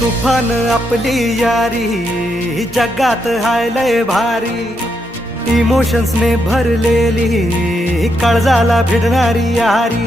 तुफान आपली यारी जगात हाय लय भारी, इमोशन्स ने भरलेली काळजाला भिडणारी यारी.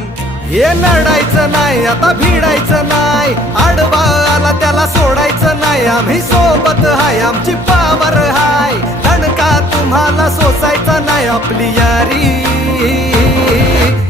हे लढायचं नाही आता भिडायचं नाही, आडवा आला त्याला सोडायचं नाही. आम्ही सोबत हाय आमची पावर हाय, दणका तुम्हाला सोसायचा नाही. आपली यारी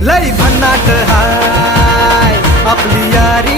लय भन्नाट हाय, आपली यारी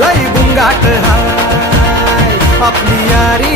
लय बुंगाट हाय. आपली यारी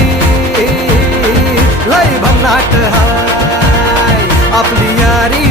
लय भन्नाट हाय, आपली यारी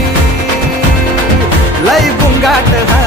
लय बुंगाट हाय.